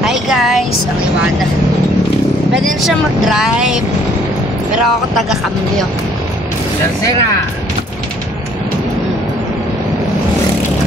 Hi guys, ang liwanag. Pwede na siya mag-drive. Pero ako taga-cambio. Tercera.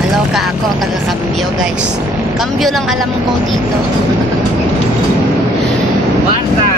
Aloka ako, taga-cambio guys. Cambio lang alam ko dito. Cuarta.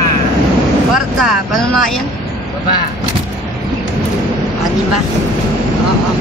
Kwarta, paano na yan? Baba. Ah, diba? Oo.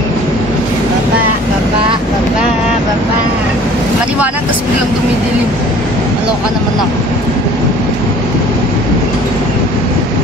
Baba. Maliwanag, tapos biglang dumidilim. Aloka naman ako.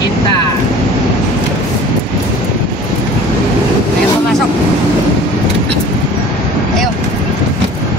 Quinta. Ayaw pumasok. Ayaw.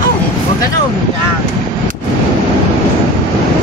Oh, huwag ka na umiyak.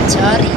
Sorry.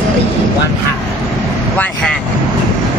Sorry. One hand. One hand.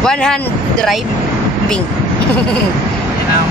One hand driving. Yan ang